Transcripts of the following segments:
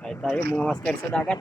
Ay tayo mga master sa dagat.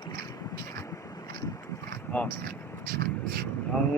Oh. Ang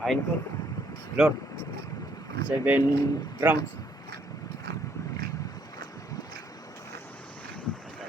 kain ko. Lord. 7 grams.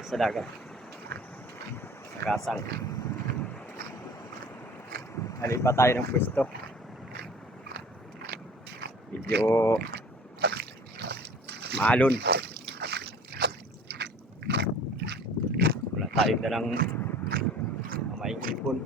Sa dagat. Sa kasang. Halipa tayo ng pwesto. Medyo maalon. Wala tayong dalang mamayang ipon.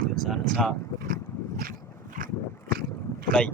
Dito sana sa tulay.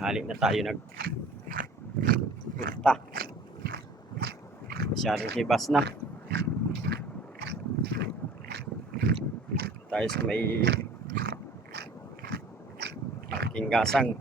Halik na tayo nagpunta. Masyadong hibas na. Tayo sa may aking gasang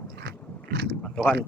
matuhan.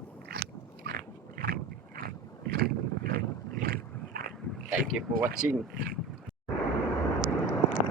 Thank you for watching.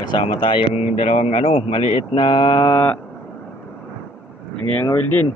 Kasama tayong dalawang maliit na nangyayangawil din.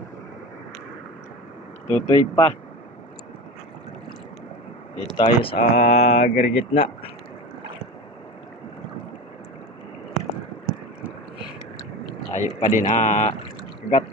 Tutoy pa. Dito tayo sa garigitna. Tayo pa din agat.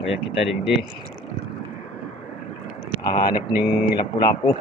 Kaya kita digdi. Hanap ng lapu-lapu.